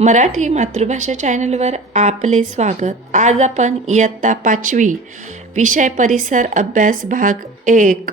मराठी मातृभाषा चॅनलवर आपले स्वागत. आज आपण इयत्ता 5वी विषय परिसर अभ्यास भाग 1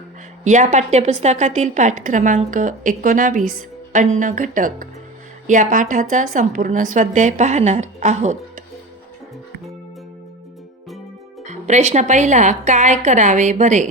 या पाठ्यपुस्तकातील पाठ क्रमांक 19 अन्न घटक या पाठाचा संपूर्ण स्वाध्याय पाहणार आहोत. प्रश्न पहिला, काय करावे बरे?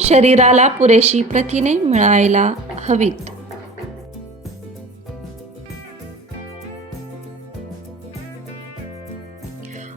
शरीराला पुरेशी प्रथिने मिळायला हवीत.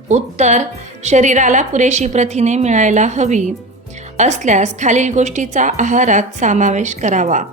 उत्तर, शरीराला पुरेशी प्रथिने मिळायला हवी असल्यास खालील गोष्टीचा आहारात समावेश करावा.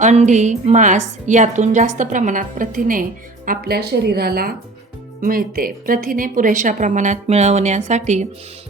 अंडी, मांस यातून जास्त प्रमाणात प्रथिने आपल्या शरीराला मिळते. प्रथिने पुरेशा प्रमाणात मिळवण्यासाठी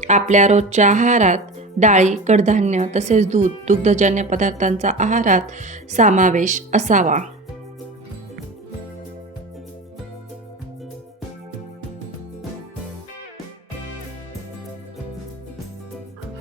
आपल्या रोजच्या आहारात डाळी, कडधान्य तसेच दूध, दुग्धजन्य पदार्थांचा आहारात समावेश असावा.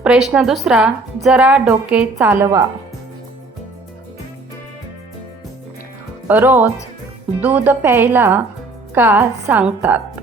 प्रश्न दुसरा, जरा डोके चालवा. रोज दूध प्यायला का सांगतात?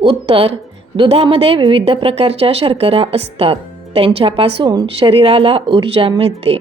उत्तर, दुधामध्ये विविध प्रकारच्या शर्करा असतात. त्यांच्यापासून शरीराला ऊर्जा मिळते.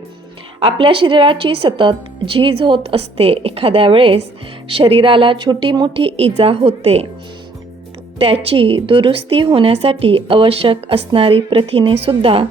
आपल्या शरीराची सतत झीज होत असते. एखाद्या वेळेस शरीराला छोटी मोठी इजा होते. त्याची दुरुस्ती होण्यासाठी आवश्यक असणारी प्रथिने सुद्धा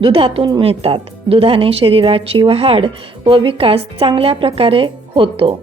दुधातून मिळतात. दुधाने शरीराची वाढ व विकास चांगल्या प्रकारे होतो,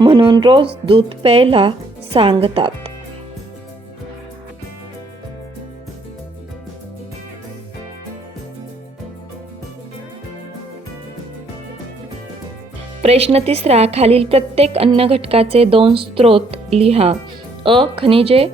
म्हणून रोज दूध प्यायला सांगतात. प्रश्न तिसरा, खालील प्रत्येक अन्न घटकाचे 2 स्रोत लिहा. अ. खनिजे,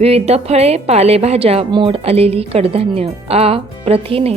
विविध फळे, पालेभाज्या, मोड आलेली कडधान्य. आ. प्रथिने,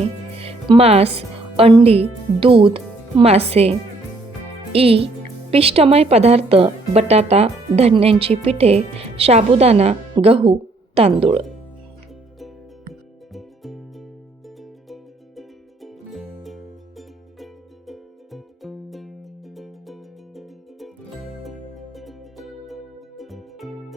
मांस, अंडी, दूध, मासे. ई. पिष्टमय पदार्थ, बटाटा, धान्यांची पिठे, साबुदाणा, गहू, तांदूळ.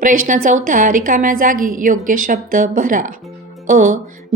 प्रश्न चौथा, रिकाम्या जागी योग्य शब्द भरा. अ.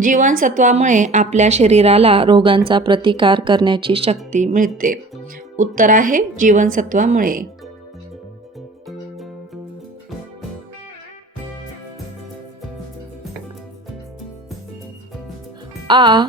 जीवनसत्वामुळे आपल्या शरीराला रोगांचा प्रतिकार करण्याची शक्ती मिळते. उत्तर आहे जीवनसत्वामुळे. आ.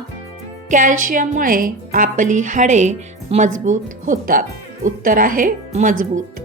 कॅल्शियममुळे आपली हाडे मजबूत होतात. उत्तर आहे मजबूत.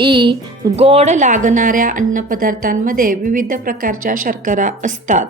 ई. गोड लागणाऱ्या अन्नपदार्थांमध्ये विविध प्रकारच्या शर्करा असतात.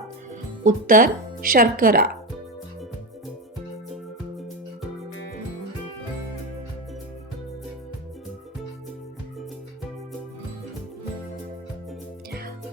उत्तर शर्करा.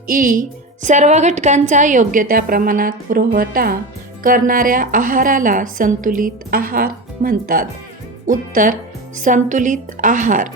ई. सर्व घटकांचा योग्य त्या प्रमाणात पुरवठा करणाऱ्या आहाराला संतुलित आहार म्हणतात. उत्तर संतुलित आहार.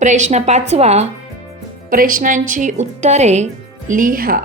प्रश्न 5वा, प्रश्नांची उत्तरे लिहा.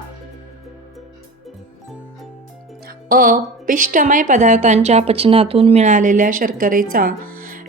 अ. पिष्टमय पदार्थांच्या पचनातून मिळालेल्या शर्करेचा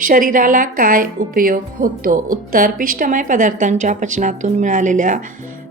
शरीराला काय उपयोग होतो? उत्तर, पिष्टमय पदार्थांच्या पचनातून मिळालेल्या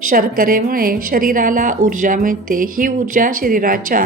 शर्करेमुळे शरीराला ऊर्जा मिळते. ही ऊर्जा शरीराच्या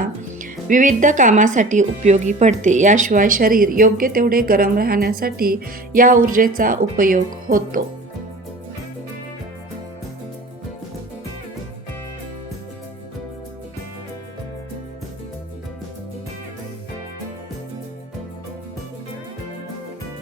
विविध कामासाठी उपयोगी पडते. याशिवाय शरीर योग्य तेवढे गरम राहण्यासाठी या ऊर्जेचा उपयोग होतो.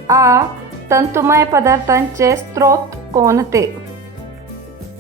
आ. तंतुमय पदार्थांचे स्रोत कोणते?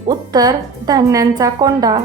उत्तर, धान्यांचा कोंडा,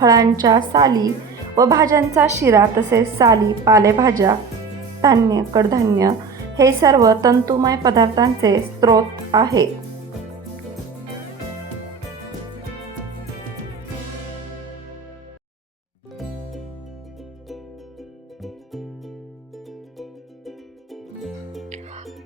फळांच्या साली व भाज्यांचा शिरा तसेच साली, पालेभाज्या, धान्य, कडधान्य हे सर्व तंतुमय पदार्थांचे स्रोत आहे.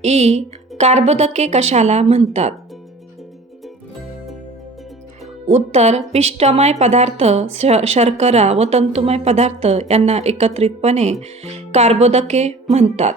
इ. कर्बोदके कशाला म्हणतात? उत्तर. पिष्टमय पदार्थ, शर्करा व तंतुमय पदार्थ यांना एकत्रितपणे कर्बोदके म्हणतात.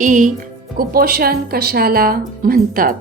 इ. कुपोषण कशाला म्हणतात?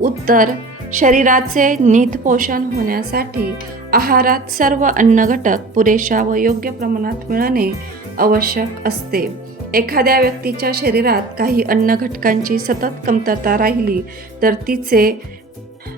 उत्तर. शरीराचे नीट पोषण होण्यासाठी आहारात सर्व अन्न घटक पुरेशा व योग्य प्रमाणात मिळणे आवश्यक असते. एखाद्या व्यक्तीच्या शरीरात काही अन्न घटकांची सतत कमतरता राहिली तर तिचे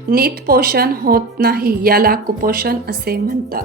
नीट पोषण होत नाही, याला कुपोषण असे म्हणतात.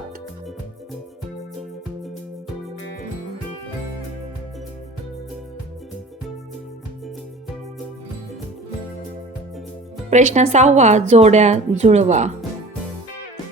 प्रश्न 6. जोड्या जुळवा.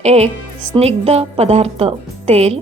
1. स्निग्ध पदार्थ तेल.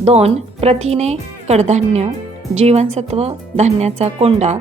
2. प्रथिने कडधान्य, जीवनसत्व धान्याचा कोंडा,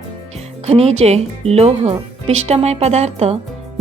खनिजे, लोह, पिष्टमय पदार्थ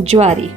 ज्वारी.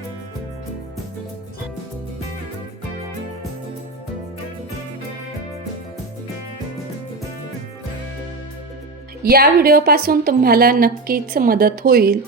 या व्हिडिओपासून तुम्हाला नक्कीच मदत होईल.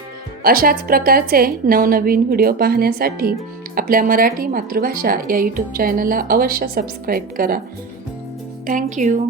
अशाच प्रकारचे नवनवीन व्हिडिओ पाहण्यासाठी आपल्या मराठी मातृभाषा या यूट्यूब चॅनलला अवश्य सबस्क्राईब करा. थँक्यू.